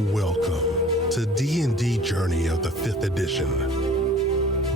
Welcome to D&D Journey of the 5th edition.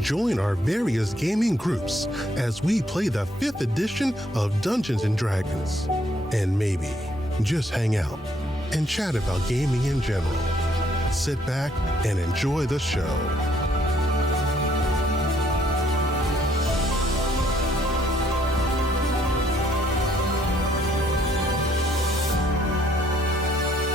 Join our various gaming groups as we play the 5th edition of Dungeons & Dragons. And maybe just hang out and chat about gaming in general. Sit back and enjoy the show.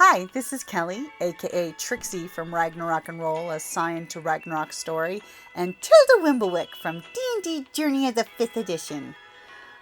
Hi, this is Kelly, aka Trixie from Ragnarok and Roll, assigned to Ragnarok Story, and Tilda Wimblewick from D&D Journey of the 5th edition.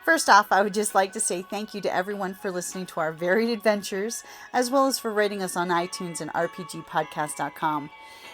First off, I would just like to say thank you to everyone for listening to our varied adventures, as well as for rating us on iTunes and rpgpodcast.com.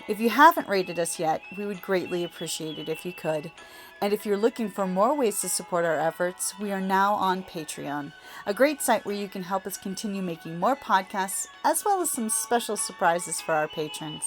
If you haven't rated us yet, we would greatly appreciate it if you could. And if you're looking for more ways to support our efforts, we are now on Patreon, a great site where you can help us continue making more podcasts, as well as some special surprises for our patrons.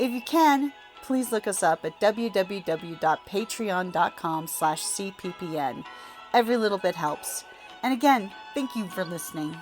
If you can, please look us up at www.patreon.com/cppn. Every little bit helps. And again, thank you for listening.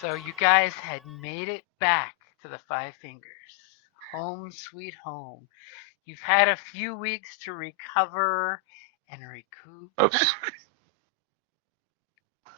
So you guys had made it back to the Five Fingers. Home sweet home. You've had a few weeks to recover and recoup. Oops.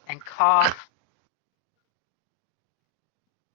And cough.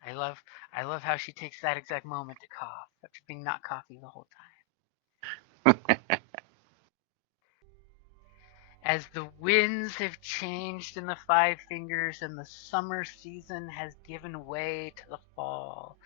I love how she takes that exact moment to cough after being not coughing the whole time. As the winds have changed in the Five Fingers and the summer season has given way to the fall,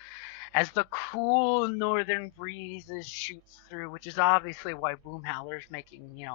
as the cool northern breezes shoots through, which is obviously why Boomhowler's making,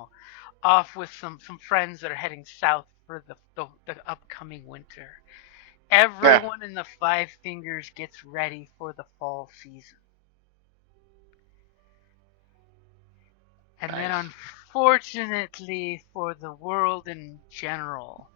off with some friends that are heading south for the upcoming winter. Everyone in the Five Fingers gets ready for the fall season. And then unfortunately for the world in general,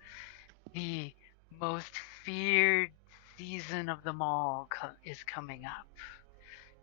the most feared season of them all is coming up,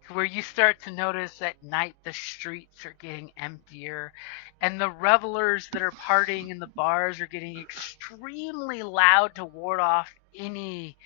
to where you start to notice at night the streets are getting emptier and the revelers that are partying in the bars are getting extremely loud to ward off any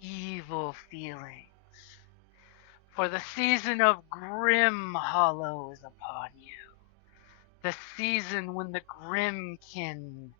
evil feelings. For the season of GrymHallow is upon you. The season when the Grimkin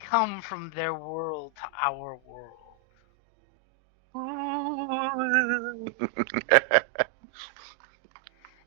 come from their world to our world.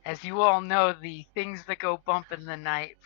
As you all know, the things that go bump in the night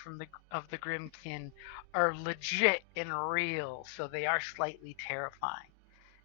of the Grimkin are legit and real, so they are slightly terrifying.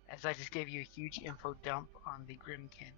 As I just gave you a huge info dump on the Grimkin.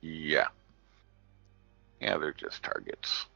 Yeah. Yeah, they're just targets.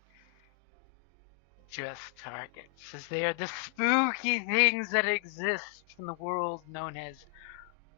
Just targets, as they are the spooky things that exist in the world known as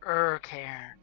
Urcairn,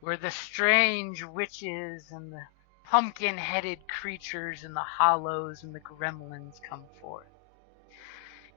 where the strange witches and the pumpkin-headed creatures in the hollows and the gremlins come forth.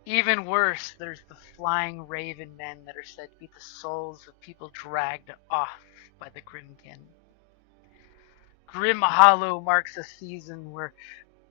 Even worse, there's the flying raven men that are said to be the souls of people dragged off by the Grimkin. GrymHallow marks a season where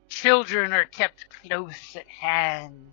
children are kept close at hand,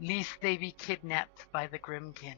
lest they be kidnapped by the Grimkin.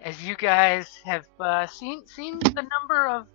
As you guys have seen the number of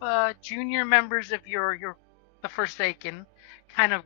junior members of the Forsaken kind of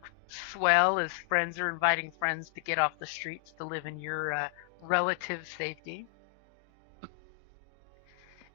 swell as friends are inviting friends to get off the streets to live in your relative safety.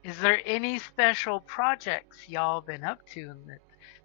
Is there any special projects y'all been up to in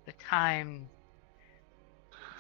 the time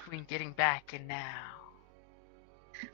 between getting back and now?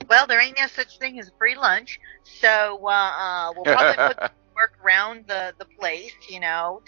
Well, there ain't no such thing as free lunch, so we'll probably put work around the place,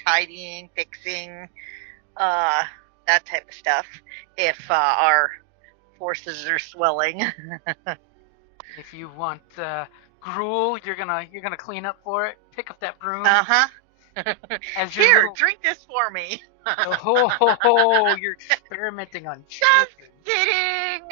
tidying, fixing, that type of stuff, if our forces are swelling. If you want gruel, you're gonna clean up for it. Pick up that broom. Here, drink this for me. You're experimenting on Just children. kidding.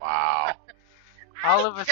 Wow. I was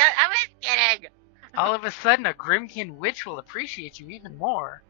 kidding. All of a sudden, a Grimkin witch will appreciate you even more.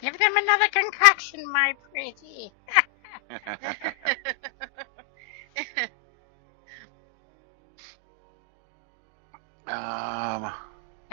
Give them another concoction, my pretty.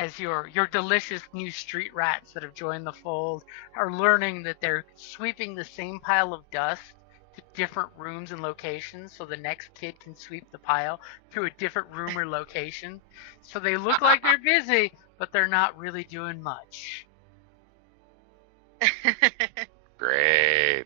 as your delicious new street rats that have joined the fold are learning that they're sweeping the same pile of dust to different rooms and locations, so the next kid can sweep the pile to a different room or location. So they look like they're busy, but they're not really doing much. Great.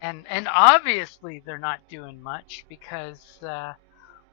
And obviously they're not doing much because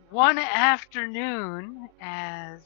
one afternoon, as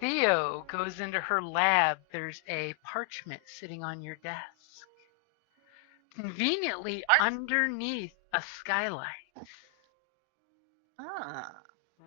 Theo goes into her lab, there's a parchment sitting on your desk, conveniently underneath a skylight.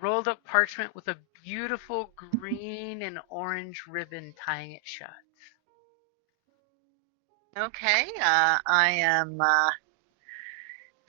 Rolled up parchment with a beautiful green and orange ribbon tying it shut. Okay, I am.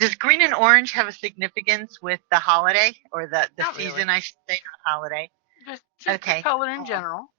Does green and orange have a significance with the holiday or the Not season? really. I should say, not holiday. Just Okay. the color in general.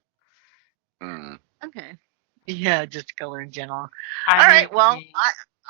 Mm. Okay. Yeah, just color in general. I All right. mean, Well,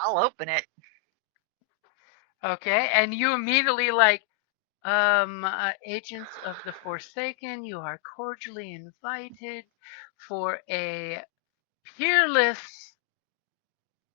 I'll open it. Okay, and you immediately agents of the Forsaken, you are cordially invited for a peerless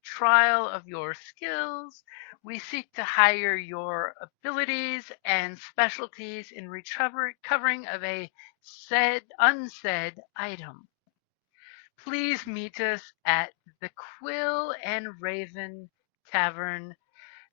trial of your skills. We seek to hire your abilities and specialties in recovering of a unsaid item. Please meet us at the Quill and Raven Tavern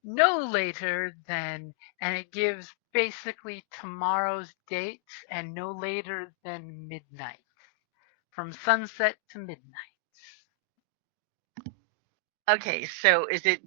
no later than, and it gives basically tomorrow's date, and no later than midnight. From sunset to midnight. Okay, so is it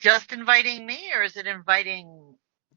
just inviting me, or is it inviting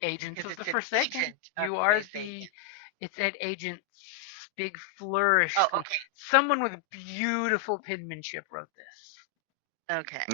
Agents of the it's an Forsaken. agent of You the are Forsaken? it's at Agent Big Flourish. Oh, okay. Someone with beautiful penmanship wrote this. Okay.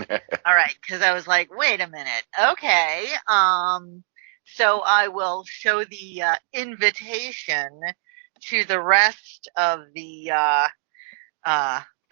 All right, because I was like, wait a minute. Okay. So I will show the invitation to the rest of the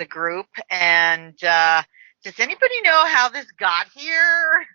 group, and does anybody know how this got here?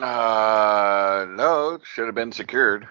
No, it should have been secured.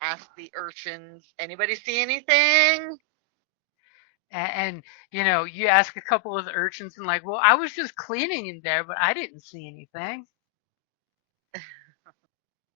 Ask the urchins. Anybody see anything? And you ask a couple of the urchins and like, well, I was just cleaning in there, but I didn't see anything.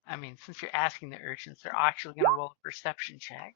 I mean, since you're asking the urchins, they're actually going to roll a perception check.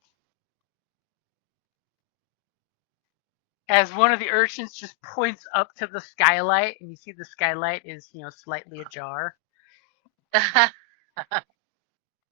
As one of the urchins just points up to the skylight, and you see the skylight is, slightly ajar.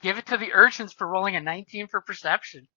Give it to the urchins for rolling a 19 for perception.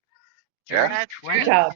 Yeah. That's Good job.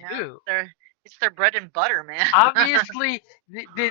It's their bread and butter, man. Obviously,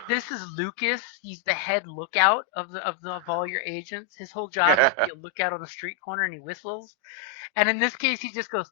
this is Lucas. He's the head lookout of all your agents. His whole job is to be a lookout on the street corner, and he whistles. And in this case, he just goes,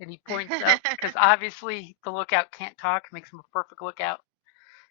and he points up, because obviously the lookout can't talk. Makes him a perfect lookout.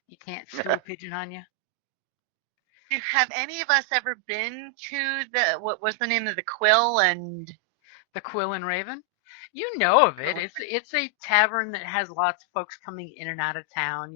He can't steal a pigeon on you. Have any of us ever been to what was the name of the Quill and the Quill and Raven? You know of it. It's a tavern that has lots of folks coming in and out of town.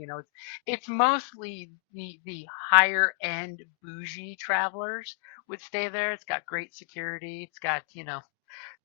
It's mostly the higher end bougie travelers would stay there. It's got great security. It's got a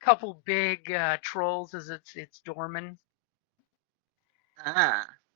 couple big trolls as its doorman.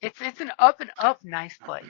It's an up and up nice place.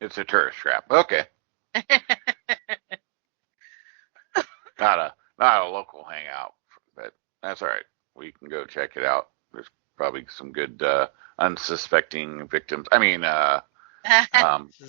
It's a tourist trap. Okay. Not a local hangout, but that's all right. We can go check it out. There's probably some good unsuspecting victims. I mean,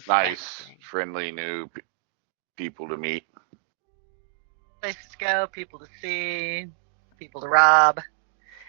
nice, friendly new people to meet. Places to go, people to see, people to rob.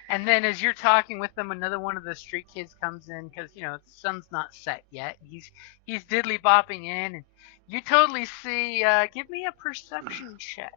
And then as you're talking with them, another one of the street kids comes in because, the sun's not set yet. He's diddly bopping in, and you totally see, give me a perception check.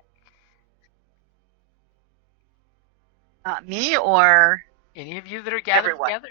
Me or any of you that are gathered together?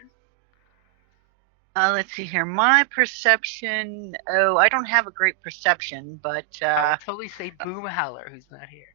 Let's see here. My perception. Oh, I don't have a great perception, but I would totally say Boom Howler, who's not here.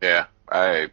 Yeah, I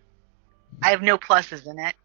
have no pluses in it.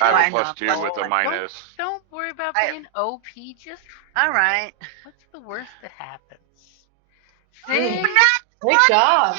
I have a +2 with a minus. Don't worry about being OP. Just all right. What's the worst that happens? See? Great job.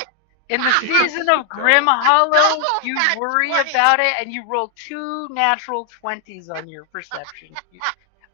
In the season of GrymHallow, Double you nat worry 20. about it, and you roll 2 natural 20s on your perception.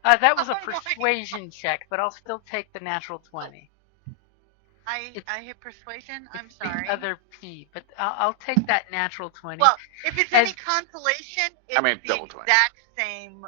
That was a Oh my persuasion check, but I'll still take the natural 20. I hit persuasion. I'm It's sorry. the other P, but I'll take that natural 20. Well, if it's any As- consolation, it's the double 20. exact same,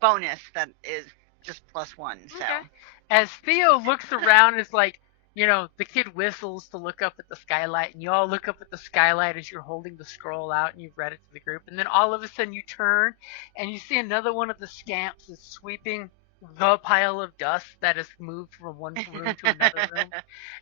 bonus that is just +1. So. Okay. As Theo looks around, it's like, the kid whistles to look up at the skylight, and you all look up at the skylight as you're holding the scroll out and you've read it to the group. And then all of a sudden you turn and you see another one of the scamps is sweeping the pile of dust that has moved from one room to another room.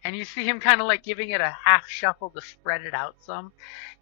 And you see him kind of like giving it a half shuffle to spread it out some.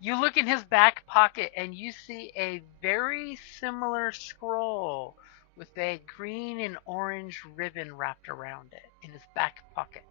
You look in his back pocket and you see a very similar scroll with a green and orange ribbon wrapped around it in his back pocket.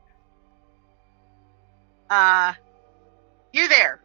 You there?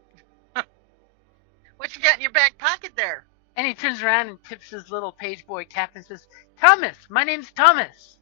What you got in your back pocket there? And he turns around and tips his little page boy cap and says, "Thomas, my name's Thomas."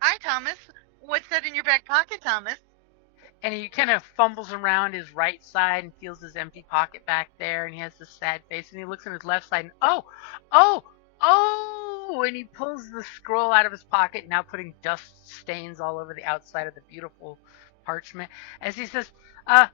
Hi, Thomas. What's that in your back pocket, Thomas? And he kind of fumbles around his right side and feels his empty pocket back there, and he has this sad face, and he looks on his left side and oh, and he pulls the scroll out of his pocket, now putting dust stains all over the outside of the beautiful parchment, as he says, a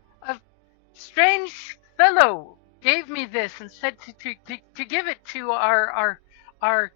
strange fellow gave me this and said to give it to our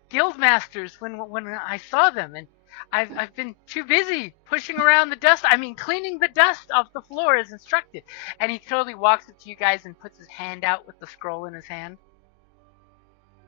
guild masters when I saw them, and I've been too busy pushing around the dust. I mean, cleaning the dust off the floor as instructed. And he totally walks up to you guys and puts his hand out with the scroll in his hand.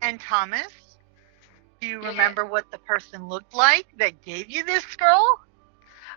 And Thomas, do you remember what the person looked like that gave you this scroll?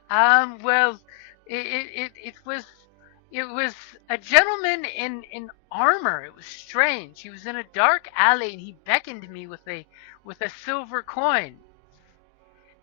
Well, it was a gentleman in armor. It was strange. He was in a dark alley and he beckoned to me with a silver coin.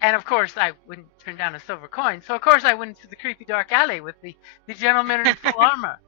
And of course, I wouldn't turn down a silver coin. So of course, I went into the creepy dark alley with the gentleman in full armor.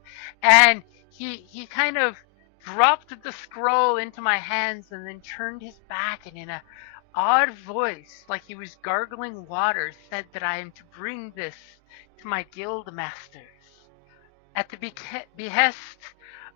And he kind of dropped the scroll into my hands and then turned his back and in a odd voice, like he was gargling water, said that I am to bring this to my guild masters at the behest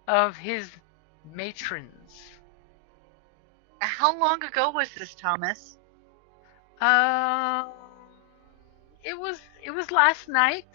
of his matrons. How long ago was this, Thomas? It was last night.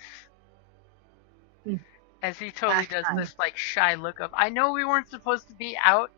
As he totally Last does night. this like shy look of, I know we weren't supposed to be out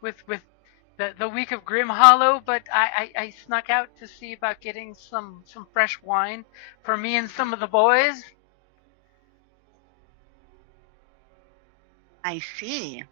with the week of GrymHallow, but I snuck out to see about getting some fresh wine for me and some of the boys. I see.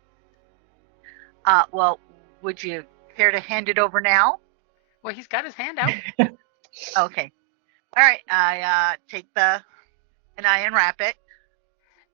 Well, would you care to hand it over now? Well, he's got his hand out. Okay. All right. I take and I unwrap it.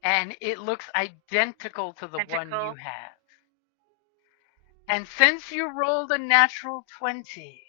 And it looks identical to the one Identical. you have. And since you rolled a natural 20,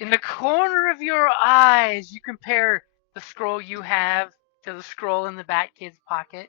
in the corner of your eyes, you compare the scroll you have to the scroll in the back kid's pocket,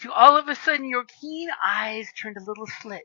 to all of a sudden your keen eyes turned a little slits.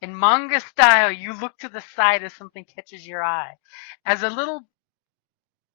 In manga style, you look to the side as something catches your eye. As a little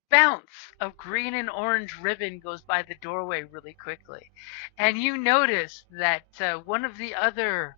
bounce of green and orange ribbon goes by the doorway really quickly. And you notice that one of the other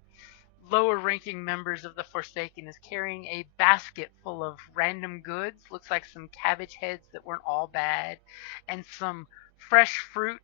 lower ranking members of the Forsaken is carrying a basket full of random goods. Looks like some cabbage heads that weren't all bad, and some fresh fruits,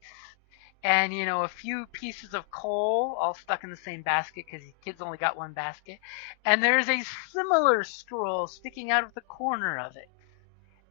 and a few pieces of coal all stuck in the same basket because kids only got one basket. And there's a similar scroll sticking out of the corner of it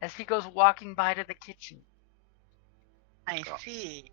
as he goes walking by to the kitchen. I see.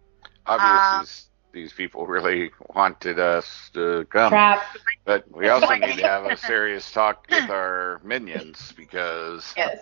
Obviously, these people really wanted us to come. Trap. But we also need to have a serious talk with our minions because Yes.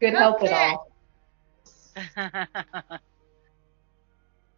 Good help at all.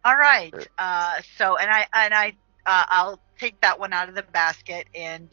All right. So, I'll take that one out of the basket and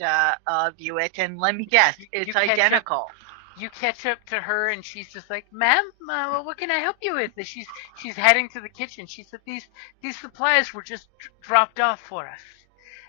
view it. And let me guess, it's catch up- identical. You catch up to her and she's just like, "Ma'am, what can I help you with?" And she's heading to the kitchen. She said, these supplies were just dropped off for us.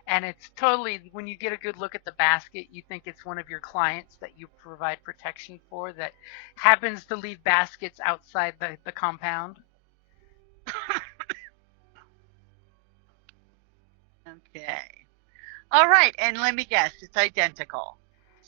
And it's totally, when you get a good look at the basket, you think it's one of your clients that you provide protection for that happens to leave baskets outside the compound. Okay. All right, and let me guess, it's identical.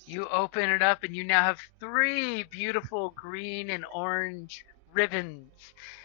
You open it up and you now have 3 beautiful green and orange ribbons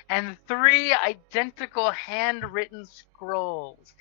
and 3 identical handwritten scrolls.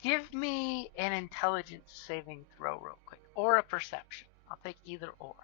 Give me an intelligence saving throw real quick, or a perception. I'll take either or.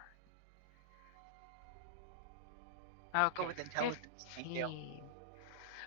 Okay, Go with intelligence. 15. Thank you.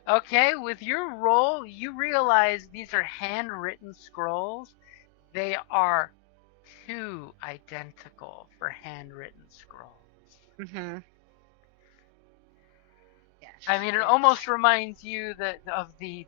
Okay, with your roll, you realize these are handwritten scrolls. They are too identical for handwritten scrolls. Mm-hmm. Yes. I mean, it almost reminds you of the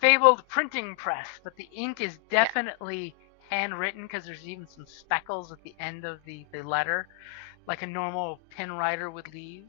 fabled printing press, but the ink is definitely handwritten because there's even some speckles at the end of the letter, like a normal pen writer would leave.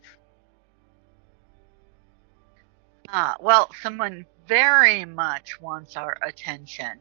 Well, someone very much wants our attention.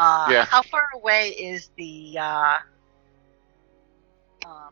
Yeah. How far away is the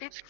It's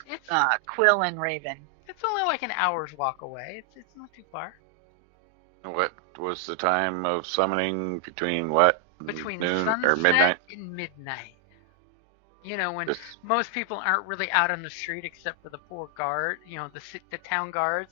Quill and Raven? it's only like an hour's walk away. It's not too far. What was the time of summoning between what? Between noon sunset or midnight? and midnight. You know, when Just- most people aren't really out on the street except for the poor guard, you know, the town guards,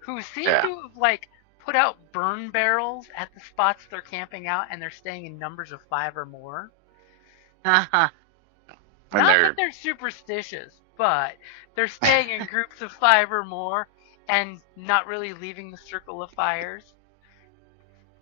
who seem Yeah. to have, like, put out burn barrels at the spots they're camping out, and they're staying in numbers of 5 or more. Uh-huh. And Not they're that they're superstitious, but they're staying in groups of 5 or more and not really leaving the circle of fires.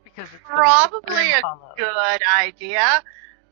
Because it's Probably a GrymHallow. good idea.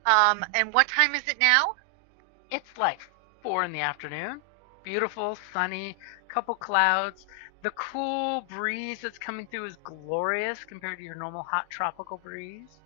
And what time is it now? It's like 4 in the afternoon. Beautiful, sunny, couple clouds. The cool breeze that's coming through is glorious compared to your normal hot tropical breeze.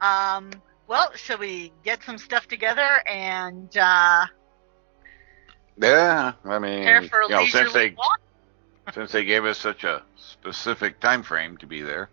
Well, shall we get some stuff together and yeah. I prepare mean, for a leisurely walk? since they gave us such a specific time frame to be there.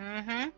Mm-hmm.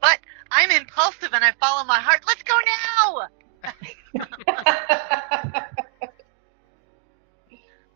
But I'm impulsive and I follow my heart. Let's go now!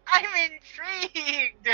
I'm intrigued.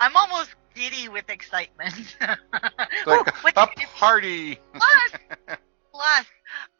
I'm almost giddy with excitement. It's like Ooh, a party. Plus,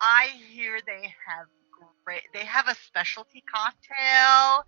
I hear they have a specialty cocktail,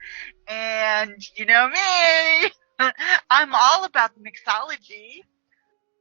and you know me, I'm all about the mixology.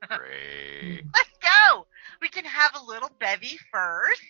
Great. Let's go. We can have a little bevy first,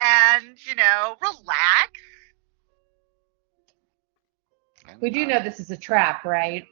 and relax. We do know this is a trap, right?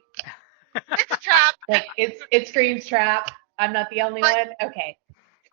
It's a trap. Like it screams trap. I'm not the only But- one. Okay.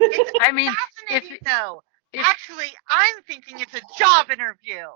It's I mean, fascinating, though. if- Actually, I'm thinking it's a job interview.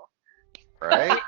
Right?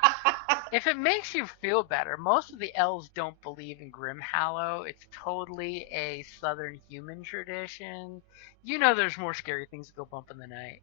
If it makes you feel better, most of the elves don't believe in GrymHallow. It's totally a southern human tradition. You know there's more scary things that go bump in the night.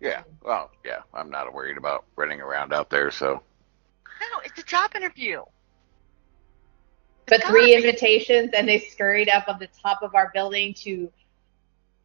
Yeah. Well, yeah. I'm not worried about running around out there, so. No, it's a job interview. But 3 invitations, and they scurried up on the top of our building to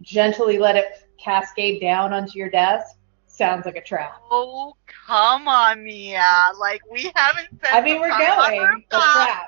gently let it cascade down onto your desk. Sounds like a trap. Oh, come on, Mia. Like, we haven't spent I mean, we're some time on going. The rooftop. trap.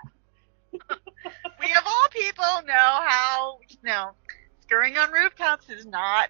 We of all people know how, scurrying on rooftops is not,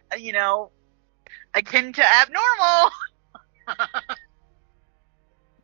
akin to abnormal.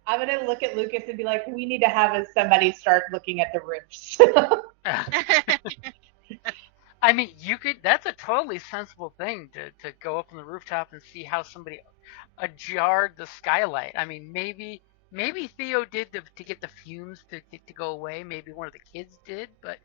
I'm gonna look at Lucas and be like, we need to have somebody start looking at the roofs. I mean, that's a totally sensible thing to go up on the rooftop and see how somebody ajarred the skylight. I mean, maybe Theo did to get the fumes to go away. Maybe one of the kids did, but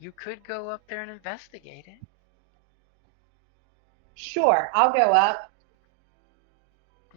you could go up there and investigate it. Sure, I'll go up.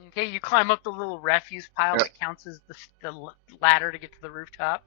Okay, you climb up the little refuse pile that counts as the ladder to get to the rooftop.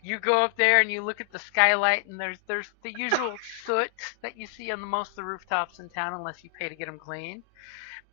You go up there and you look at the skylight, and there's the usual soot that you see on most of the rooftops in town, unless you pay to get them clean.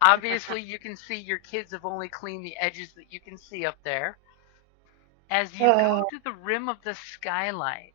Obviously, you can see your kids have only cleaned the edges that you can see up there. As you go to the rim of the skylight,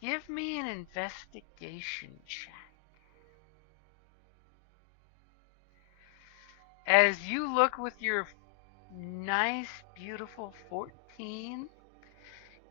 Give me an investigation check. As you look with your nice, beautiful 14,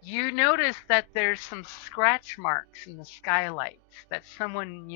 you notice that there's some scratch marks in the skylights, that someone,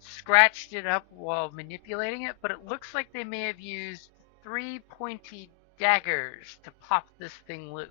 scratched it up while manipulating it, but it looks like they may have used 3 pointy daggers to pop this thing loose.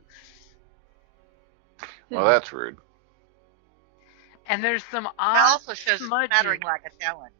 Well, that's rude. And there's some It odd also shows smudges. smattering lack of talent.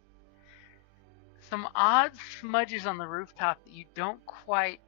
Some odd smudges on the rooftop that you don't quite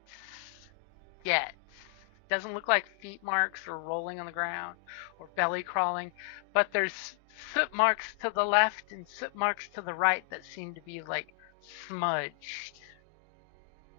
get. Doesn't look like feet marks or rolling on the ground or belly crawling, but there's soot marks to the left and soot marks to the right that seem to be like smudged.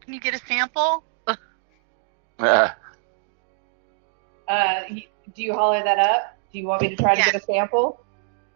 Can you get a sample? Do you holler that up? Do you want me to try to get a sample?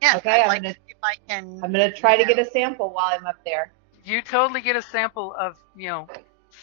Yes, Okay, I'd like to see if I can. I'm gonna try to get a sample while I'm up there. You totally get a sample of,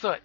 soot.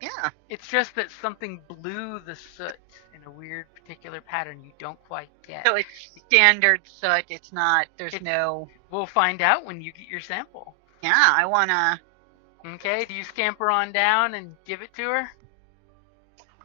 Yeah. It's just that something blew the soot in a weird particular pattern you don't quite get. So it's standard soot. It's not. There's no. We'll find out when you get your sample. Yeah, I wanna. Okay, do you scamper on down and give it to her?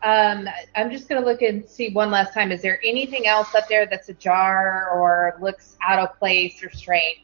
I'm just gonna look and see one last time. Is there anything else up there that's ajar or looks out of place or strange?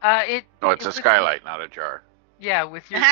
It's a skylight, not a jar. Yeah, with your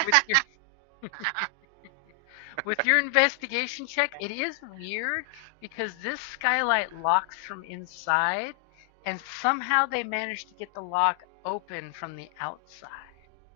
with your investigation check, it is weird because this skylight locks from inside, and somehow they managed to get the lock open from the outside.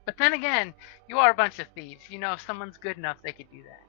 But then again, you are a bunch of thieves. If someone's good enough, they could do that.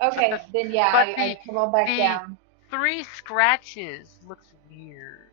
Okay, then yeah, I come on back down. 3 scratches looks weird.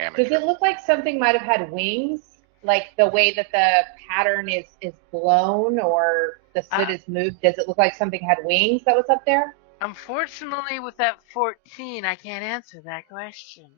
Amateur. Does it look like something might have had wings? Like the way that the pattern is blown or the soot is moved? Does it look like something had wings that was up there? Unfortunately, with that 14, I can't answer that question.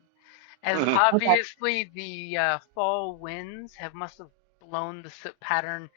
As obviously the fall winds must have blown the soot pattern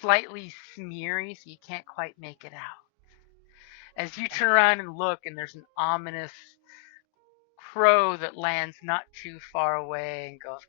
slightly smeary, so you can't quite make it out. As you turn around and look, and there's an ominous crow that lands not too far away and goes.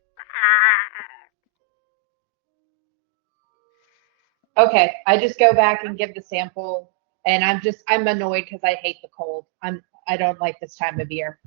Okay, I just go back and give the sample, and I'm annoyed because I hate the cold. I don't like this time of year.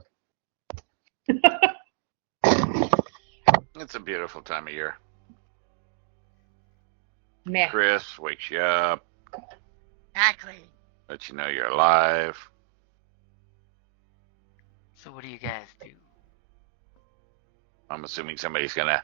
It's a beautiful time of year. Meh. Chris wakes you up, Exactly. lets you know you're alive. So what do you guys do? I'm assuming somebody's gonna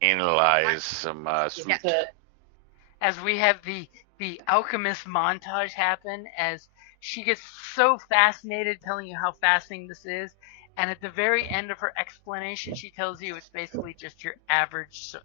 analyze some sweet. Yes. As we have the alchemist montage happen, as she gets so fascinated telling you how fascinating this is, and at the very end of her explanation, she tells you it's basically just your average soot.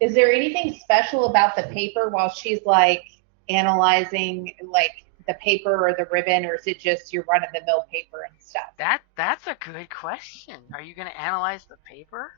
Is there anything special about the paper while she's like analyzing like the paper or the ribbon, or is it just your run-of-the-mill paper and stuff? That's a good question. Are you going to analyze the paper?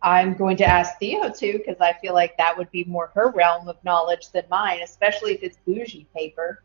I'm going to ask Theo too, because I feel like that would be more her realm of knowledge than mine, especially if it's bougie paper.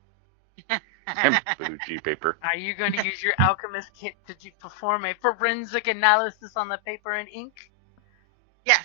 Bougie paper. Are you going to use your alchemist kit to perform a forensic analysis on the paper and ink? Yes.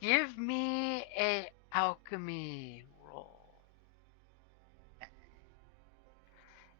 Give me a alchemy roll.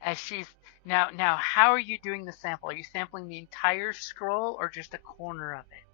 As she's now, how are you doing the sample? Are you sampling the entire scroll or just a corner of it?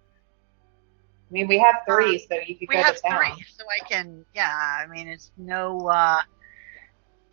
I mean, we have 3, so you could We go have to town. 3, so I can. Yeah, I mean, it's no.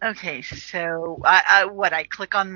Okay, so I click on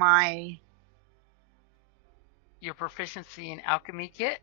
your proficiency in alchemy kit,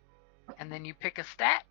and then you pick a stat.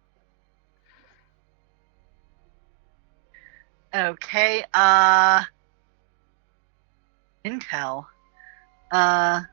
Okay, intel. How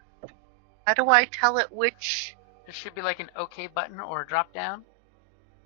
do I tell it which? There should be like an OK button or a drop down.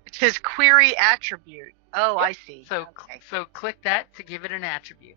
It says query attribute. Oh, yep. I see. So, okay. So click that to give it an attribute.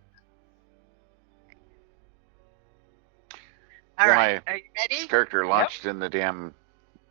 All right. Are you ready? Character launched in the damn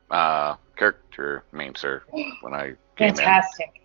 character main, sir. When I came Fantastic.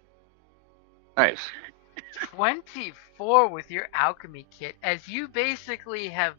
Nice. 24 with your alchemy kit, as you basically have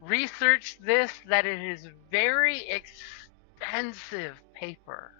researched this, that it is very expensive paper.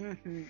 Mm-hmm.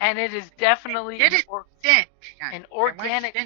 And it is definitely Did it cinch? an organic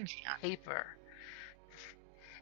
paper.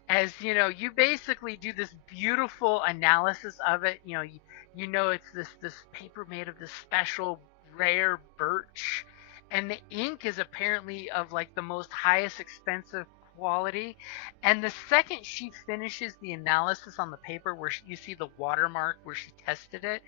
As you know, you basically do this beautiful analysis of it. You know it's this paper made of this special rare birch, and the ink is apparently of like the most highest expensive quality. And the second she finishes the analysis on the paper, where you see the watermark where she tested it,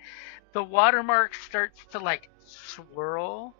the watermark starts to like swirl.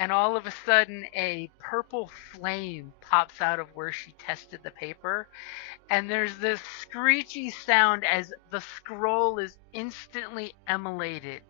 And all of a sudden, a purple flame pops out of where she tested the paper. And there's this screechy sound as the scroll is instantly emulated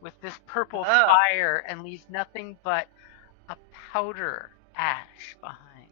with this purple fire and leaves nothing but a powder ash behind.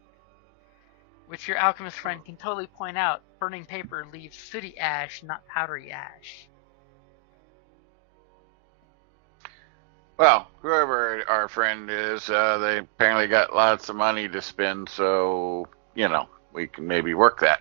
Which your alchemist friend can totally point out. Burning paper leaves sooty ash, not powdery ash. Well, whoever our friend is, they apparently got lots of money to spend, so, we can maybe work that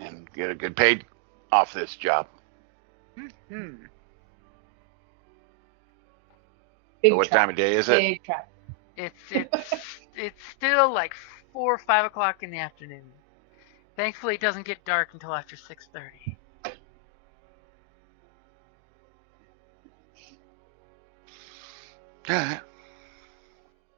and get a good paid off this job. Mm-hmm. Big What trap. time of day is it? Big trap. It's still like 4 or 5 o'clock in the afternoon. Thankfully, it doesn't get dark until after 6:30.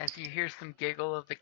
As you hear some giggle of the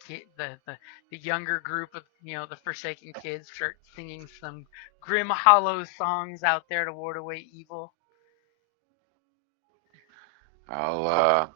younger group of the Forsaken kids start singing some GrymHallow songs out there to ward away evil. I'll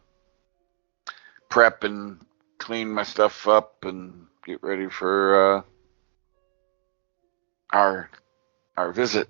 prep and clean my stuff up and get ready for our visit.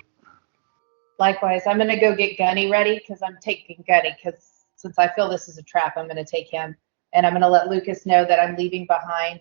Likewise, I'm going to go get Gunny ready because I'm taking Gunny because since I feel this is a trap, I'm going to take him. And I'm going to let Lucas know that I'm leaving behind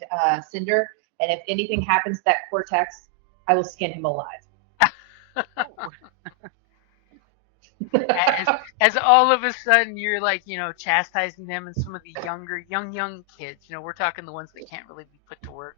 Cinder. And if anything happens to that Cortex, I will skin him alive. as all of a sudden you're like, chastising them, and some of the younger, young kids, we're talking the ones that can't really be put to work.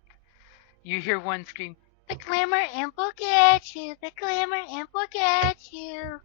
You hear one scream, "The glamour imp will get you! The glamour imp will get you!"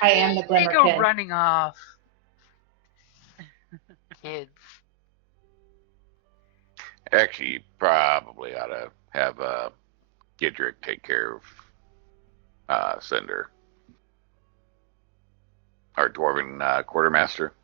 I am the glamour They go kid. running off. Kids. Actually, you probably ought to have Gidrick take care of Cinder, our dwarven quartermaster.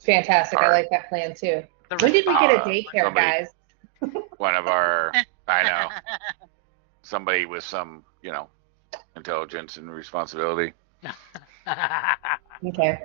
Fantastic. I like that plan too. The When did we get a response. daycare, guys? One of our, I know, somebody with some, intelligence and responsibility. Okay.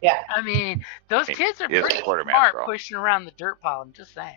Yeah. I mean, those kids are He is a pretty quartermaster, smart all. pushing around the dirt pile. I'm just saying.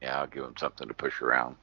Yeah, I'll give him something to push around.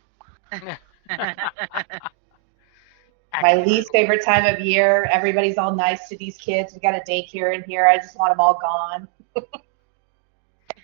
My least favorite time of year. Everybody's all nice to these kids. We got a daycare in here. I just want them all gone.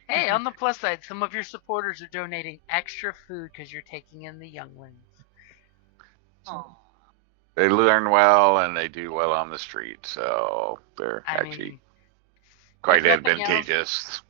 Hey, on the plus side, some of your supporters are donating extra food because you're taking in the younglings. Oh. They learn well and they do well on the street, so they're actually quite advantageous.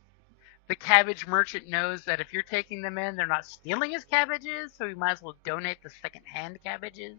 The cabbage merchant knows that if you're taking them in, they're not stealing his cabbages, so you might as well donate the second-hand cabbages.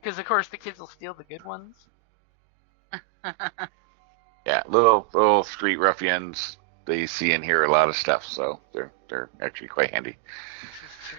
Because, of course, the kids will steal the good ones. Yeah, little street ruffians, they see and hear a lot of stuff, so they're actually quite handy. This is true.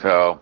So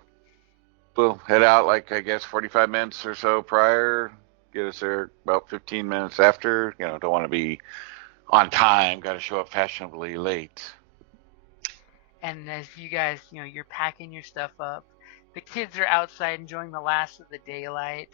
we'll head out like, I guess, 45 minutes or so prior, get us there about 15 minutes after. Don't want to be on time, got to show up fashionably late. And as you guys, you're packing your stuff up, the kids are outside enjoying the last of the daylight.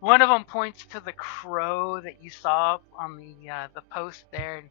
One of them points to the crow that you saw on the post there, and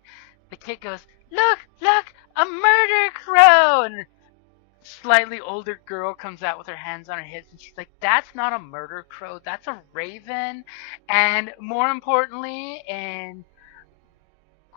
the kid goes, "Look, a murder crow!" And a slightly older girl comes out with her hands on her hips, and she's like, "That's not a murder crow, that's a raven, and more importantly, in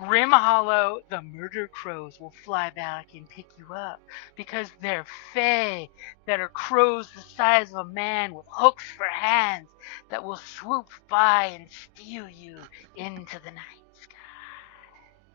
GrymHallow, the murder crows will fly back and pick you up because they're fae that are crows the size of a man with hooks for hands that will swoop by and steal you into the night sky.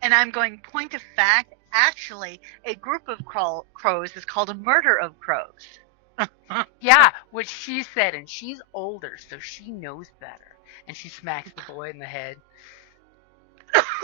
And I'm going, point of fact, actually, a group of crows is called a murder of crows. Yeah, which she said, and she's older, so she knows better. And she smacks the boy in the head.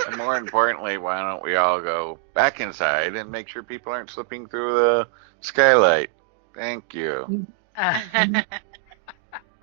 And more importantly, why don't we all go back inside and make sure people aren't slipping through the skylight? Thank you.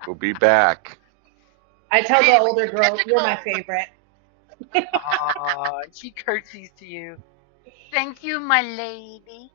We'll be back. I tell the older girl, you're my favorite. Aww, she curtsies to you. Thank you, my lady.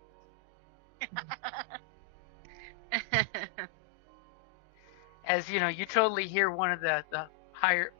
As you know, you totally hear one of the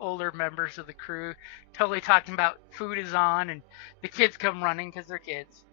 older members of the crew totally talking about food is on, and the kids come running because they're kids.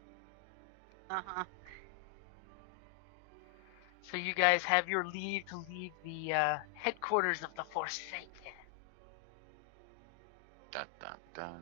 Uh-huh. So you guys have your leave to leave the headquarters of the Forsaken. Dun, dun, dun.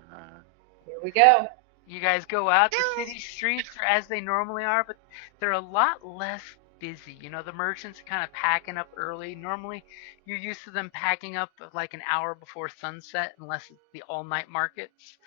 Here we go. You guys go out. The city streets are as they normally are, but they're a lot less busy. You know, the merchants are kind of packing up early. Normally, you're used to them packing up like an hour before sunset, unless it's the all-night markets.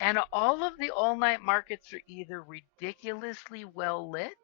And all of the all-night markets are either ridiculously well lit,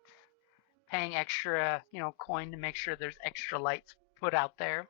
paying extra, coin to make sure there's extra lights put out there,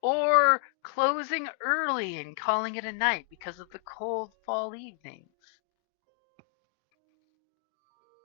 or closing early and calling it a night because of the cold fall evenings.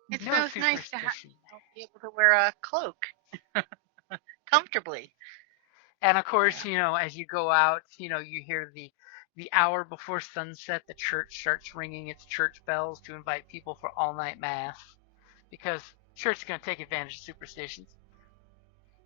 It's No nice to superstition. be able to wear a cloak comfortably. And of course, as you go out, you hear the hour before sunset, the church starts ringing its church bells to invite people for all-night mass, because church is going to take advantage of superstitions.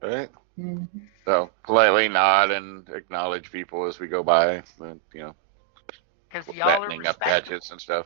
Right? Mm-hmm. So politely nod and acknowledge people as we go by, Because y'all are flattening up respectable. gadgets and stuff.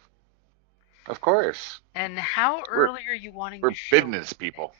Of course. And how early are you wanting We're to show business people.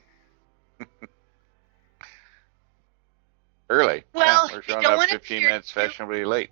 Early. Well, we're you showing don't up want to 15 appear minutes fashionably late.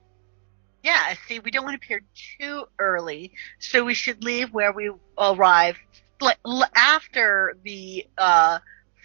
Yeah, see, we don't want to appear too early, so we should leave where we arrive after the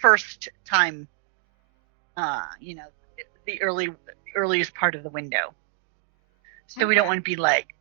first time, the earliest part of the window. So we don't want to be like,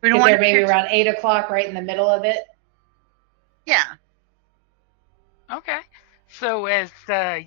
we don't want to maybe around 8 o'clock, right in the middle of it. Yeah. Okay. So as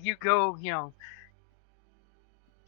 you go,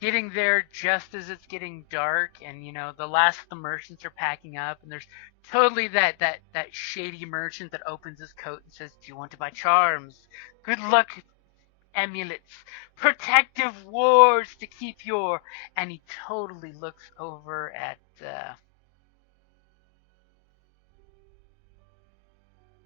getting there just as it's getting dark, and the last of the merchants are packing up, and there's totally that shady merchant that opens his coat and says, "Do you want to buy charms, good luck amulets, protective wards to keep your?" And he totally looks over at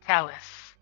Callus,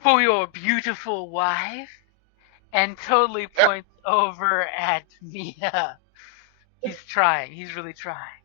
"For your beautiful wife," and totally points over at Mia. He's trying. He's really trying.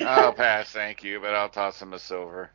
I'll pass, thank you, but I'll toss him a silver.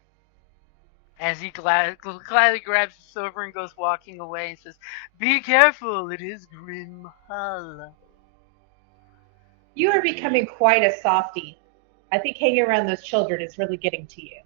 As he gladly grabs the silver and goes walking away and says, "Be careful, it is GrymHallow." You are becoming quite a softie. I think hanging around those children is really getting to you.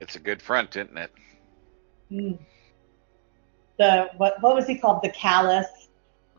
It's a good front, isn't it? Mm. What was he called? The Callus,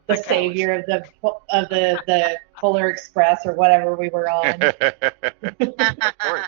the savior of the Polar Express or whatever we were on. Of course.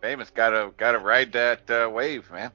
Famous, gotta ride that wave, man.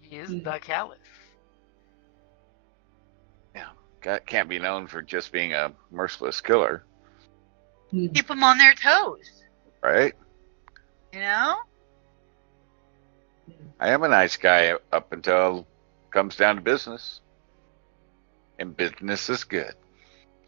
He is the Callus. Yeah, can't be known for just being a merciless killer, Keep them on their toes, right? I am a nice guy up until it comes down to business. And business is good.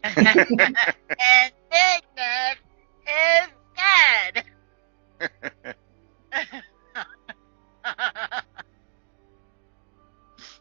And business is good.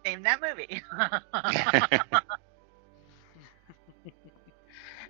Name that movie.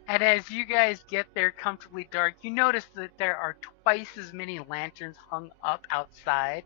And as you guys get there comfortably dark, you notice that there are twice as many lanterns hung up outside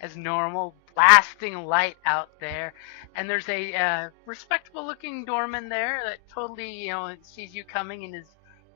as normal, blasting light out there. And there's a respectable-looking doorman there that totally, sees you coming and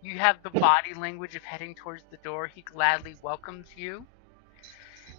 you have the body language of heading towards the door. He gladly welcomes you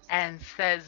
and says,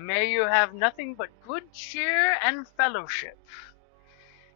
"May you have nothing but good cheer and fellowship,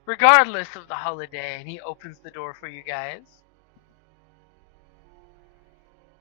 regardless of the holiday." And he opens the door for you guys.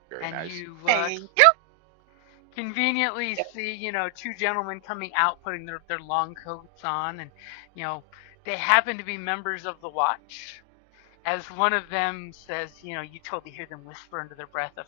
Very nice. You Thank you. conveniently see, two gentlemen coming out, putting their long coats on, and, they happen to be members of the watch. As one of them says, you totally hear them whisper under their breath of,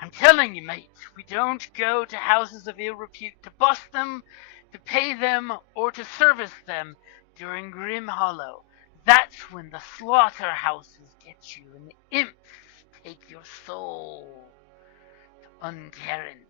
"I'm telling you, mate, we don't go to houses of ill repute to bust them, to pay them, or to service them during GrymHallow. That's when the slaughterhouses get you and the imps take your soul to Unteren."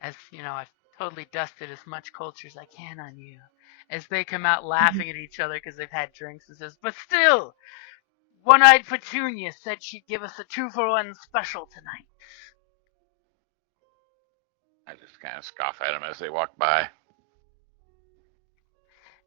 As, I've totally dusted as much culture as I can on you. As they come out laughing at each other because they've had drinks, and says, "But still, One-Eyed Petunia said she'd give us a 2-for-1 special tonight." I just kind of scoff at them as they walk by.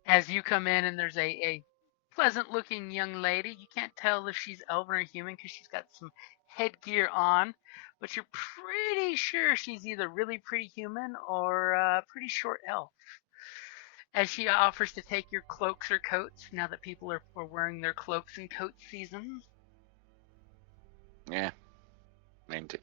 As you come in, and there's a pleasant-looking young lady. You can't tell if she's elven or human because she's got some headgear on, but you're pretty sure she's either really pretty human or pretty short elf. As she offers to take your cloaks or coats, now that people are wearing their cloaks and coat season. Yeah. Maintain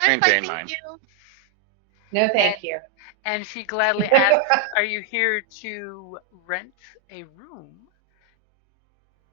I'm fine, mine. thank you. No, thank you. And she gladly asks, "Are you here to rent a room,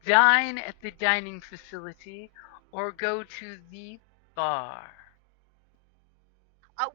dine at the dining facility, or go to the bar?"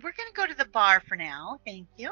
We're going to go to the bar for now. Thank you.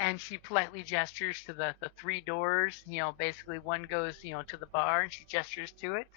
And she politely gestures to the 3 doors. Basically one goes, to the bar, and she gestures to it.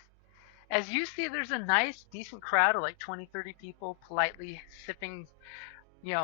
As you see, there's a nice, decent crowd of like 20, 30 people politely sipping,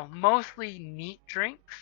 mostly neat drinks.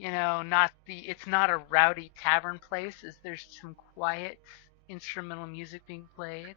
It's not a rowdy tavern place, as there's some quiet instrumental music being played.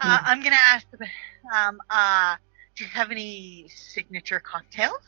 I'm going to ask, do you have any signature cocktails?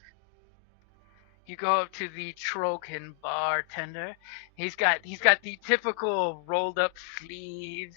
You go up to the trollkin bartender. He's got the typical rolled up sleeves,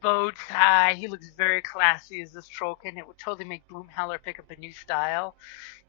bow tie. He looks very classy as this trollkin. It would totally make Boomhowler pick up a new style.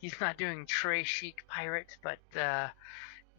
He's not doing tray chic pirate, but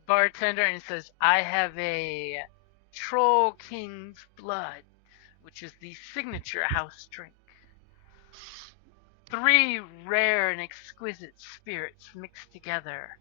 bartender, and he says, "I have a Troll King's Blood, which is the signature house drink. 3 rare and exquisite spirits mixed together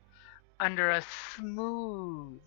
under a smooth,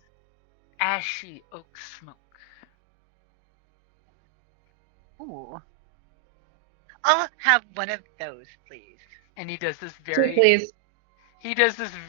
ashy oak smoke." Ooh. I'll have one of those, please. And he does this Two, please.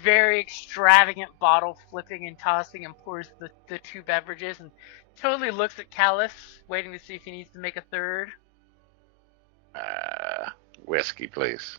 very extravagant bottle flipping and tossing, and pours the 2 beverages, and totally looks at Callus, waiting to see if he needs to make a third. Whiskey, please.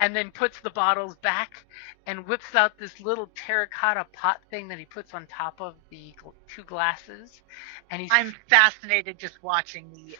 And then puts the bottles back and whips out this little terracotta pot thing that he puts on top of the 2 glasses. And I'm fascinated just watching the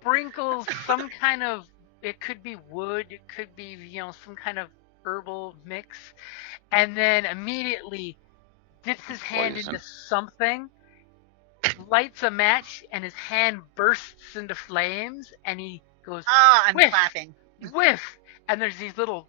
sprinkles some kind of, it could be wood, it could be, some kind of herbal mix. And then immediately dips his hand Poison. into something, lights a match, and his hand bursts into flames, and he goes, "Oh, I'm whiff, clapping." whiff, and there's these little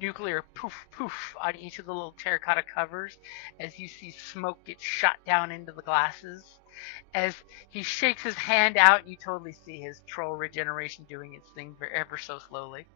nuclear poof poof on each of the little terracotta covers as you see smoke get shot down into the glasses. As he shakes his hand out, and you totally see his troll regeneration doing its thing ever so slowly.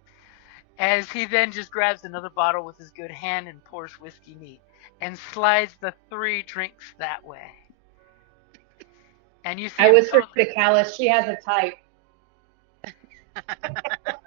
As he then just grabs another bottle with his good hand and pours whiskey neat and slides the 3 drinks that way. And you see I whispered to Callus, she has a type.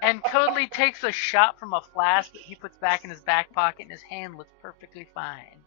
and totally takes a shot from a flask that he puts back in his back pocket, and his hand looks perfectly fine.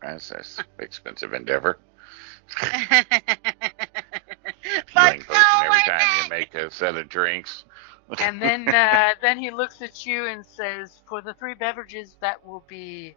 That's an expensive endeavor. But Healing so potion every I time you did. make a set of drinks. And then he looks at you and says, "For the 3 beverages, that will be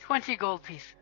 20 gold pieces."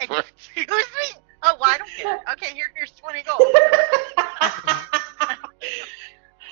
Excuse me? Oh, well, I don't get it. Okay, here's 20 gold.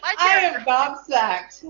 My I character. am gobsmacked.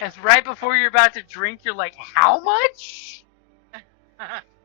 As right before you're about to drink, you're like, how much?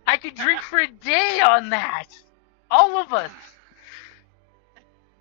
I could drink for a day on that. All of us.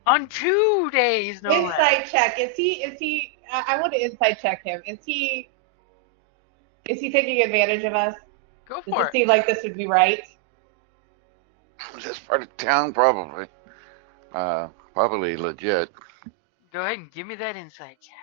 On 2 days, no less. Insight check. Is he, I want to insight check him. Is he taking advantage of us? Go Does for it it. seem like this would be right? This part of town, probably. Probably legit. Go ahead and give me that insight check.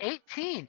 18.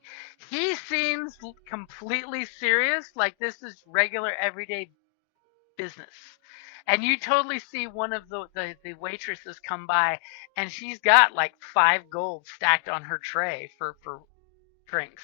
He seems completely serious, like this is regular everyday business. And you totally see one of the waitresses come by, and she's got like 5 gold stacked on her tray for drinks.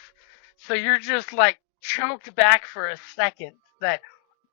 So you're just like choked back for a second that,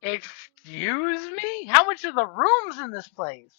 excuse me? How much are the rooms in this place?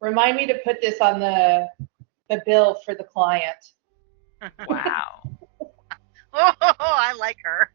Remind me to put this on the bill for the client. Wow. Oh, I like her.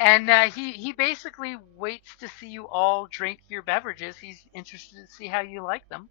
And he basically waits to see you all drink your beverages. He's interested to see how you like them.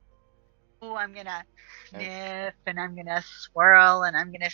Ooh, I'm gonna sniff and I'm gonna swirl and I'm gonna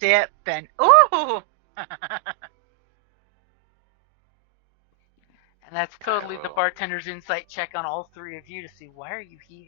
sip and ooh. And that's totally the bartender's insight check on all 3 of you to see, why are you here?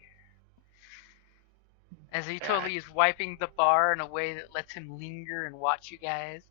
As he totally is wiping the bar in a way that lets him linger and watch you guys.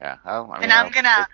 Yeah, I'm gonna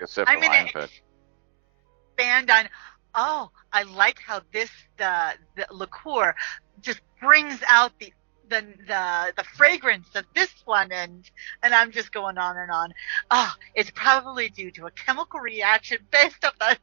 expand on. Oh, I like how this the liqueur just brings out the fragrance of this one, and I'm just going on and on. Oh, it's probably due to a chemical reaction based on the.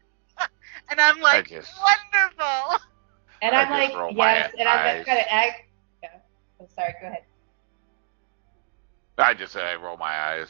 And I'm like, wonderful. And I'm like, yes, and I'm kind of egg. Yeah. I'm sorry. Go ahead. I just said I roll my eyes.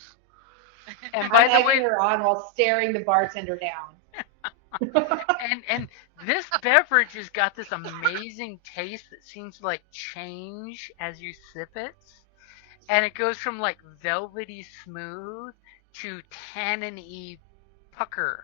And by the way, her on while staring the bartender down. and this beverage has got this amazing taste that seems to like change as you sip it, and it goes from like velvety smooth to tannin-y pucker.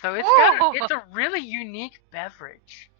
So it's a really unique beverage.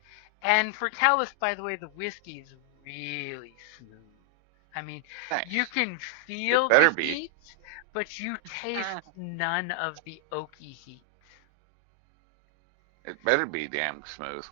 And for Callus, by the way, the whiskey is really smooth. I mean, nice. You can feel the heat, but you taste none of the oaky heat. It better be damn smooth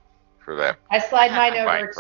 for that. I slide mine over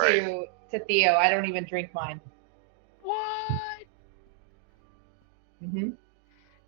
to Theo. I don't even drink mine. What? Mm-hmm.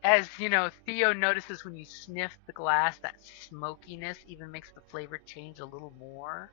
As you know, Theo notices when you sniff the glass, that smokiness even makes the flavor change a little more.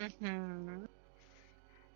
Mm-hmm.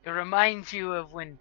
It reminds you of when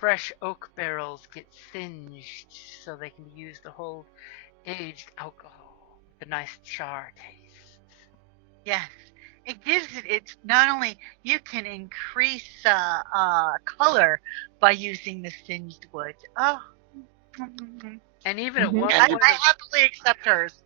fresh oak barrels get singed so they can be used to hold aged alcohol. The nice char taste. Yes. It gives it's not only you can increase color by using the singed wood. Oh. And even at one I point, happily accept hers.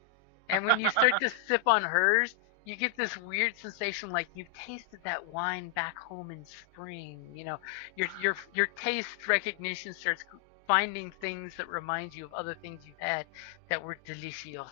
And when you start to sip on hers, you get this weird sensation like you've tasted that wine back home in spring. You know, your taste recognition starts finding things that remind you of other things you've had that were delicioso.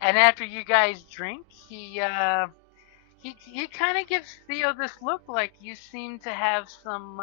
And after you guys drink, he kind of gives Theo this look like you seem to have some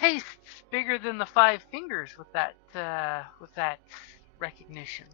tastes bigger than the 5 fingers with that recognition.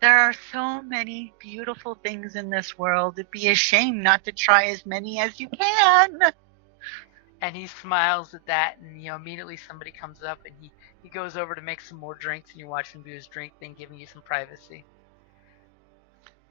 There are so many beautiful things in this world. It'd be a shame not to try as many as you can. And he smiles at that, and immediately somebody comes up, and he goes over to make some more drinks, and you watch him do his drink thing, giving you some privacy.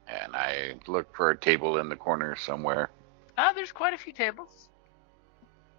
And I look for a table in the corner somewhere. There's quite a few tables.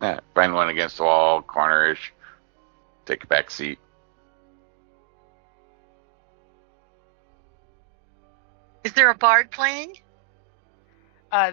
Yeah, find one against the wall, corner-ish. Take a back seat. Is there a bard playing?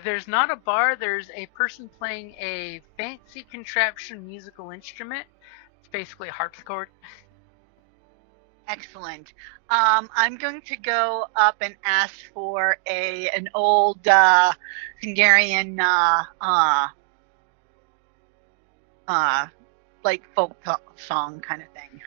There's not a bar. There's a person playing a fancy contraption musical instrument. It's basically a harpsichord. Excellent. I'm going to go up and ask for an old Hungarian like folk song kind of thing.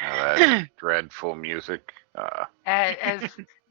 That dreadful music. As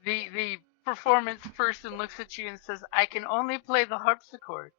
the performance person looks at you and says, "I can only play the harpsichord.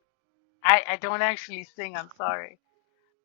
I don't actually sing. I'm sorry."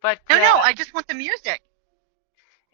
But No, I just want the music.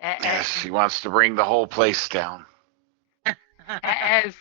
Yes, she wants to bring the whole place down. As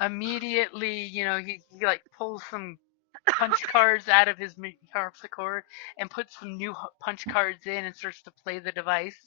immediately, he like pulls some punch cards out of his harpsichord and puts some new punch cards in and starts to play the device,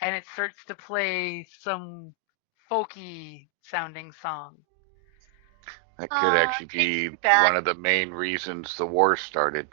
and it starts to play some folky sounding song. That could actually be one of the main reasons the war started.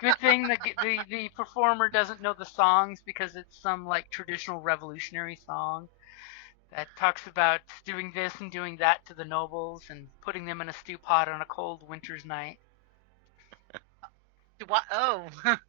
Good thing the performer doesn't know the songs, because it's some like traditional revolutionary song that talks about doing this and doing that to the nobles and putting them in a stew pot on a cold winter's night. Oh, well,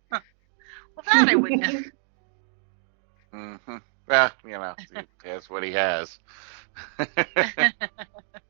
that I witnessed. Mm-hmm. Well, that's what he has.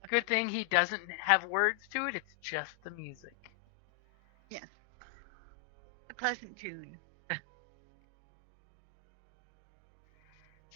Good thing he doesn't have words to it. It's just the music. Yes. A pleasant tune.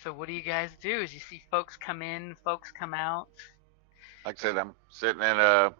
So what do you guys do as you see folks come in, folks come out? Like I said, I'm sitting in a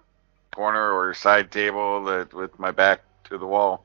corner or side table with my back to the wall,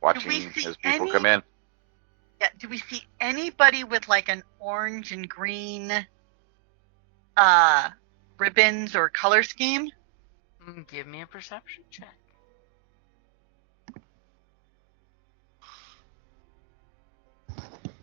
watching as people come in. Yeah, do we see anybody with like an orange and green ribbons or color scheme? Give me a perception check.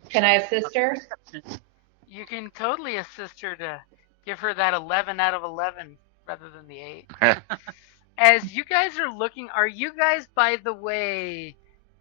Can I assist her? You can totally assist her to give her that 11 out of 11 rather than the 8. As you guys are looking, are you guys, by the way,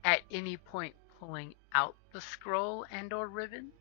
at any point pulling out the scroll and or ribbons?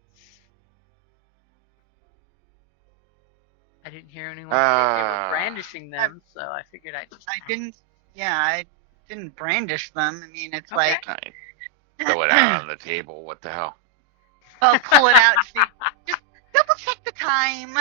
I didn't hear anyone say they were brandishing them, so I figured I'd just... I didn't brandish them. I mean, it's Okay. like... Throw it out on the table. What the hell? I'll pull it out and see. Just double check the time.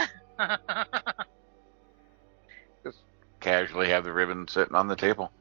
Just casually have the ribbon sitting on the table.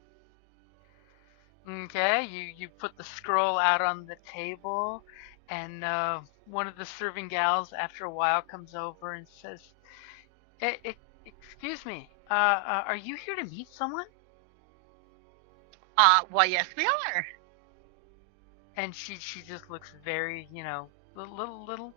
Okay, you put the scroll out on the table, and one of the serving gals after a while comes over and says, excuse me, are you here to meet someone? Why, yes, we are. And she just looks very, little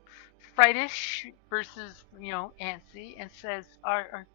frightish versus, antsy, and says, are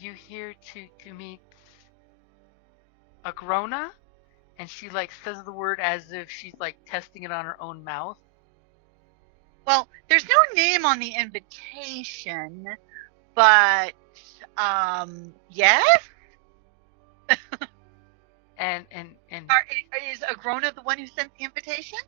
you here to meet Agrona? And she like says the word as if she's like testing it on her own mouth. Well, there's no name on the invitation, but yes. and Is Agrona the one who sent the invitation?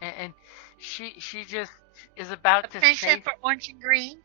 And she just is about to say for orange and green.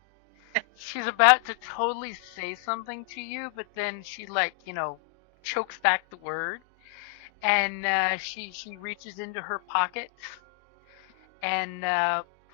She's about to totally say something to you, but then she like chokes back the word, and she reaches into her pocket and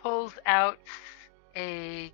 pulls out a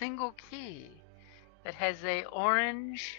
single key that has a orange,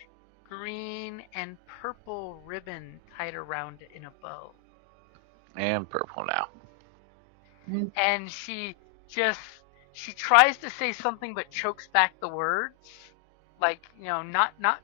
green, and purple ribbon tied around it in a bow. And purple now. And she tries to say something but chokes back the words, like not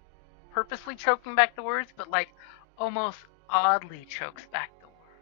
purposely choking back the words, but like almost oddly chokes back the words,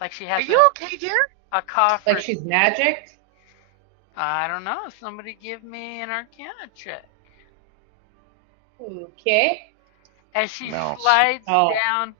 like she has. Are you okay, dear? A cough. Like she's magicked? I don't know. Somebody give me an Arcana check. Okay. As she slides Oh. down,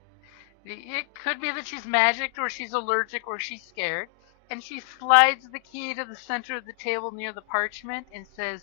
it could be that she's magicked, or she's allergic, or she's scared. And she slides the key to the center of the table near the parchment and says,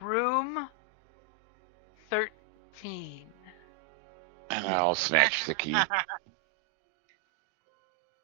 "Room 13." And I'll snatch the key.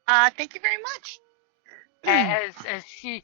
Thank you very much. As she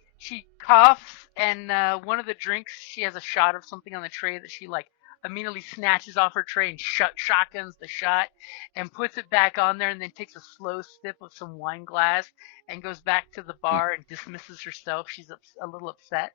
coughs, and one of the drinks, she has a shot of something on the tray that she like immediately snatches off her tray and shotguns the shot and puts it back on there, and then takes a slow sip of some wine glass and goes back to the bar and dismisses herself. She's a little upset.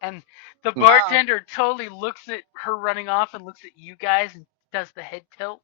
And the bartender totally looks at her running off and looks at you guys and does the head tilt.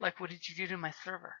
Like, what did you do to my server?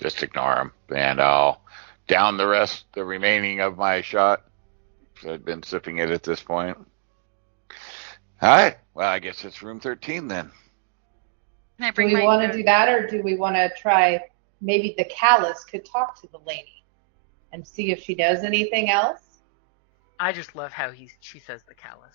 Just ignore him, and I'll down the remaining of my shot. I've been sipping it at this point. All right. Well, I guess it's room 13 then. Can I Do bring we my want to do that, or do we want to try? Maybe the callus could talk to the lady and see if she knows anything else. I just love how she says the callus.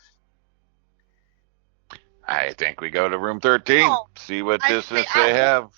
I think we go to room 13. Oh, See what I distance say- they have.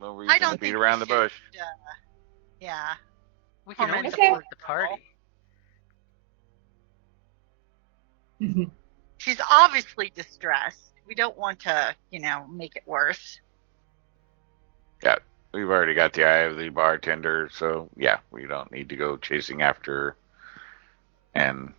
No I reason to don't beat think around we the bush. should, yeah. We can Torment always Okay. support the party. She's obviously distressed. We don't want to, make it worse. Yeah, we've already got the eye of the bartender, so yeah, we don't need to go chasing after her and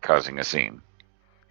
causing a scene.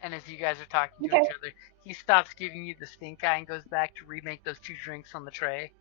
And as you guys are talking to each other, he stops giving you the stink eye and goes back to remake those 2 drinks on the tray.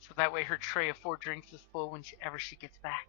So that way her tray of 4 drinks is full whenever she gets back.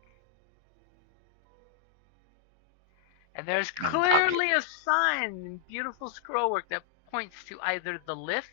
And there's clearly a sign in beautiful scrollwork that points to either the lifts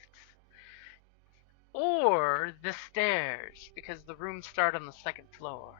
or the stairs, because the rooms start on the 2nd floor.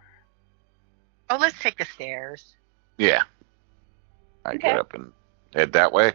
Oh, let's take the stairs. Yeah. I get up and head that way.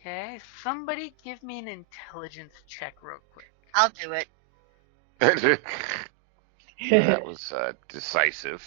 Okay, somebody give me an intelligence check real quick. I'll do it. That was decisive.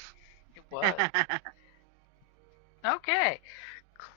It was. Okay.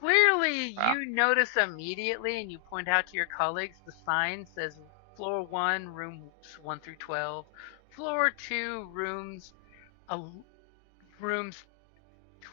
Clearly, you notice immediately, and you point out to your colleagues, the sign says floor 1, rooms 1 through 12. Floor 2, rooms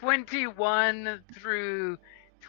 21 through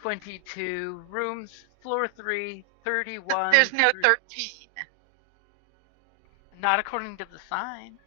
22. Rooms, floor 3, 31. There's no 13. Not according to the sign.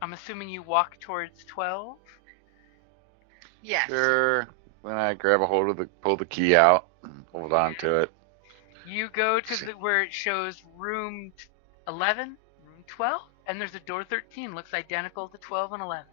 I'm assuming you walk towards 12? Yes. Sure. Then I grab a hold of pull the key out, and hold on to it. You go to where it shows room 11, room 12, and there's a door 13. Looks identical to 12 and 11.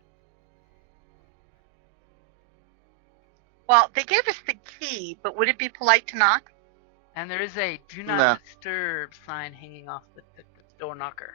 Well, they gave us the key, but would it be polite to knock? And there is a do not disturb sign hanging off the door knocker.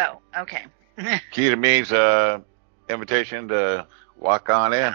Oh, okay. Key to me is invitation to walk on in.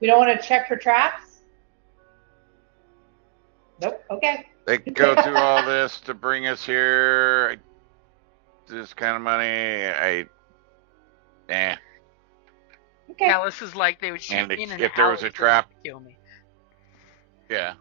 We don't want to check for traps? Nope. Okay. They go through all this to bring us here. This kind of money, Okay. Callus is like they would shoot And me in an if there was alley a trap, to kill me. yeah.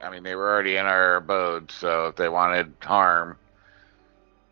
I mean, they were already in our abode, so if they wanted harm,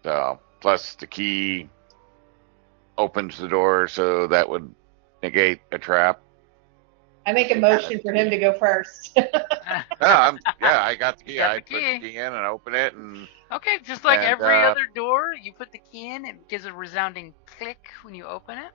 so plus the key opens the door, so that would negate a trap. I make a motion for him to go first. I got the key. I put key. the key in and open it, and Okay, just like And, every other door, you put the key in, it gives a resounding click when you open it.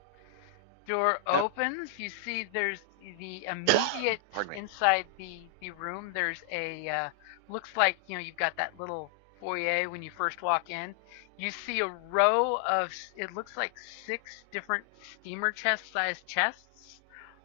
Door opens, you see there's the immediate inside the room, there's a, looks like, you've got that little foyer when you first walk in. You see a row of, it looks like 6 different steamer chest-sized chests.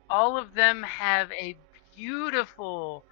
All of them have a beautiful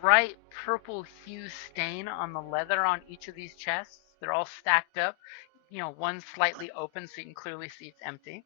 bright purple hue stain on the leather on each of these chests. They're all stacked up. One's slightly open so you can clearly see it's empty.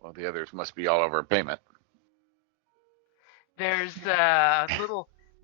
Well, the others must be all over payment. There's a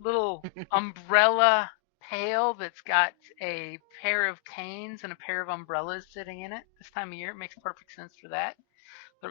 little umbrella pail that's got a pair of canes and a pair of umbrellas sitting in it. This time of year, it makes perfect sense for that.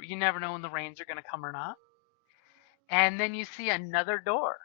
You never know when the rains are going to come or not. And then you see another door.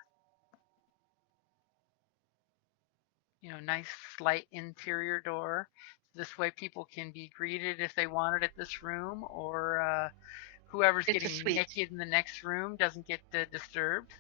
Nice slight interior door. This way people can be greeted if they wanted at this room, or whoever's getting naked in the next room doesn't get disturbed.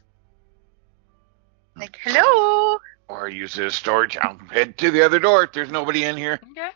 Like, hello! Or use it as storage. I'll head to the other door if there's nobody in here. Okay.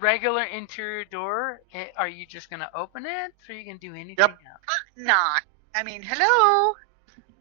Regular interior door. Are you just going to open it, or are you going to do anything else? Knock. I mean, hello!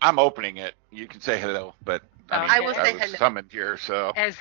I'm opening it. You can say hello, but I will say was hello. summoned here, so. As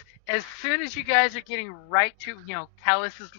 soon as you guys are getting right to, Callus is,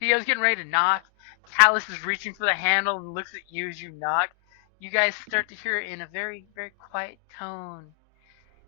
Theo's getting ready to knock. Callus is reaching for the handle and looks at you as you knock. You guys start to hear it in a very, very quiet tone.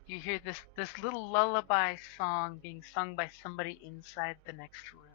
You hear this little lullaby song being sung by somebody inside the next room.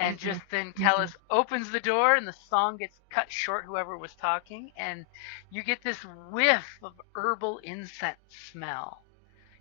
And just then Callus opens the door and the song gets cut short, whoever was talking, and you get this whiff of herbal incense smell.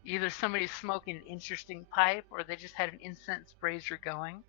Either somebody's smoking an interesting pipe or they just had an incense brazier going.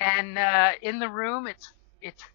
And in the room, it's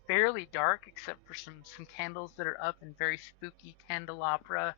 fairly dark except for some candles that are up and very spooky candelabra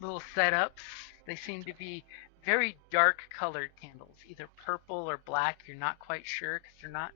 little setups. They seem to be very dark colored candles, either purple or black. You're not quite sure because they're not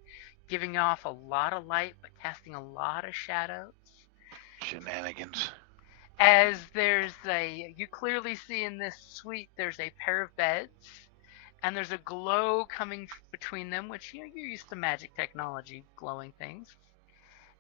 giving off a lot of light but casting a lot of shadows. Shenanigans. As you clearly see in this suite, there's a pair of beds, and there's a glow coming between them, which you're used to magic technology, glowing things.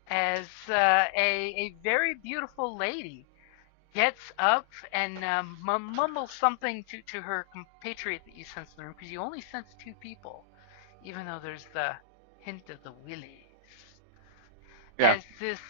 As a very beautiful lady gets up and mumbles something to her compatriot that you sense in the room, because you only sense two people, even though there's the hint of the willies. Yeah. As this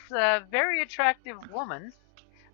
very attractive woman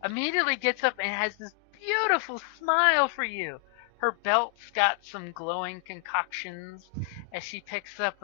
immediately gets up and has this beautiful smile for you. Her belt's got some glowing concoctions as she picks up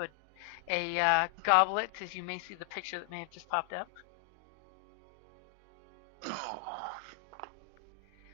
a goblet, as you may see the picture that may have just popped up.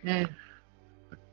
The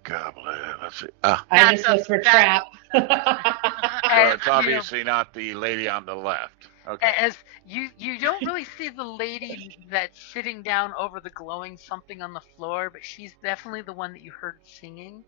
goblet. Let's see. I just was for trap. So it's obviously not the lady on the left. Okay. As you don't really see the lady that's sitting down over the glowing something on the floor, but she's definitely the one that you heard singing,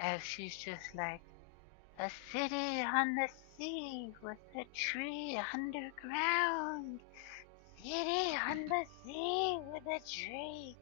as she's just like, a city on the sea with a tree underground. City on the sea with a tree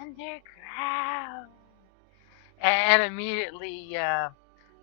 underground. And immediately,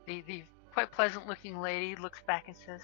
the quite pleasant looking lady looks back and says,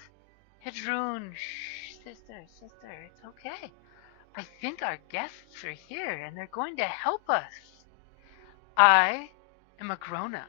Hedrun, shh, sister, it's okay. I think our guests are here and they're going to help us. I am a grown-up.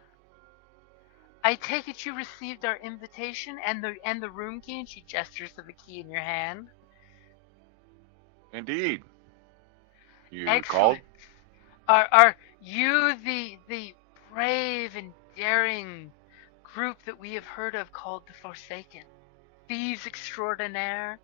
I take it you received our invitation and the room key, and she gestures to the key in your hand. Indeed. You Excellent. called? Are you the brave and daring group that we have heard of called the Forsaken? Thieves extraordinaire?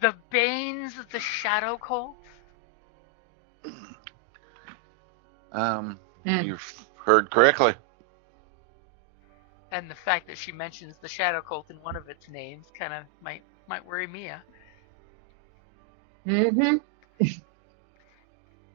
The Banes of the Shadow Cult? You've heard correctly. And the fact that she mentions the Shadow Cult in one of its names kind of might worry Mia.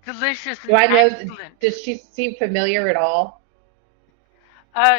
Delicious and Do I know? excellent. Does she seem familiar at all?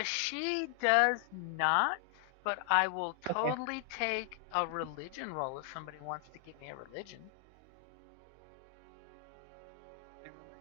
She does not, but I will totally take a religion roll if somebody wants to give me a religion.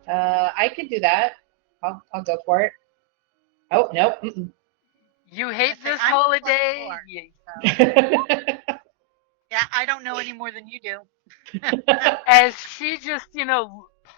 I could do that. I'll go for it. Oh no. You hate this I'm holiday? Yeah, I don't know any more than you do. As she just,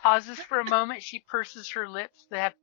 pauses for a moment, she purses her lips. They have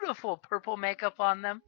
beautiful purple makeup on them,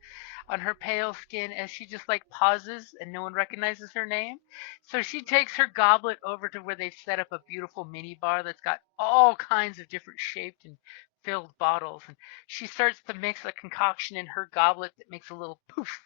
on her pale skin, as she just pauses and no one recognizes her name. So she takes her goblet over to where they've set up a beautiful mini bar that's got all kinds of different shaped and filled bottles. And she starts to mix a concoction in her goblet that makes a little poof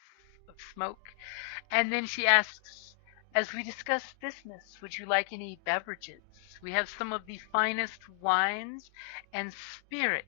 of smoke. And then she asks, as we discuss business, would you like any beverages? We have some of the finest wines and spirits.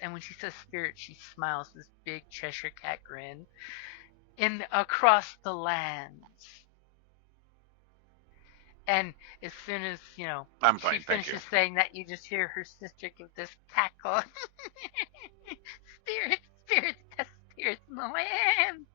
And when she says spirit, she smiles this big Cheshire cat grin. Across the lands. And as soon as, I'm she fine, thank finishes you. saying that, you just hear her sister give this cackle. Spirits, best spirits in the land.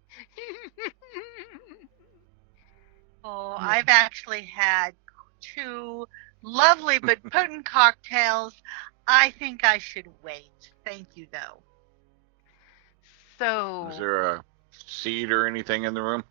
Oh, I've actually had 2 lovely but potent cocktails. I think I should wait. Thank you, though. So, Is there a seat or anything in the room?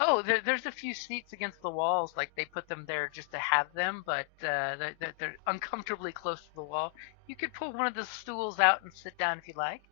Oh, there's a few seats against the walls, like they put them there just to have them, but they're uncomfortably close to the wall. You could pull one of the stools out and sit down if you like.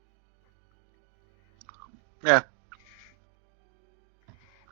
Yeah.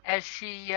As she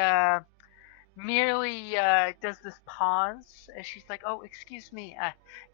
merely does this pause, as she's like, "Oh, excuse me,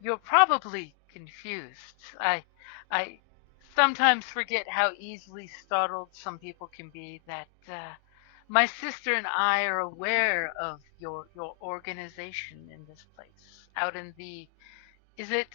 you're probably confused. I sometimes forget how easily startled some people can be. That my sister and I are aware of your organization in this place, out in the, is it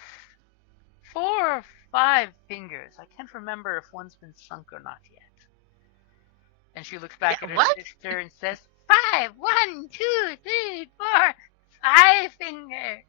4 or 5 fingers? I can't remember if one's been sunk or not yet." And she looks back Yeah, at her what? sister and says, 5, 1, 2, 3, 4, 5 fingers.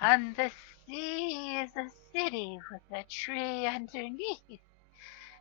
And the sea is a city with a tree underneath.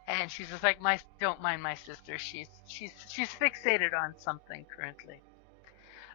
And she's just like, don't mind my sister. She's fixated on something currently.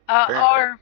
Apparently.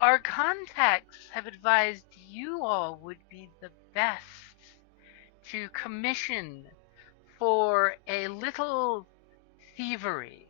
Our contacts have advised you all would be the best to commission for a little thievery.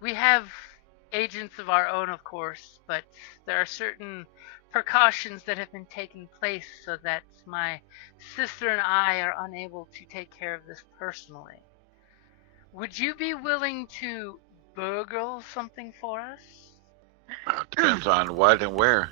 We have agents of our own, of course, but there are certain precautions that have been taking place so that my sister and I are unable to take care of this personally. Would you be willing to burgle something for us? Depends on what and where.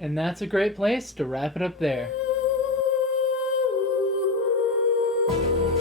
And that's a great place to wrap it up there.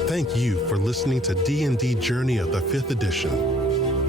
Thank you for listening to D&D Journey of the 5th Edition,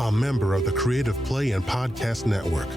a member of the Creative Play and Podcast Network.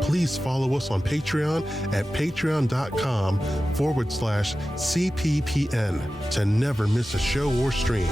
Please follow us on Patreon at patreon.com/CPPN to never miss a show or stream.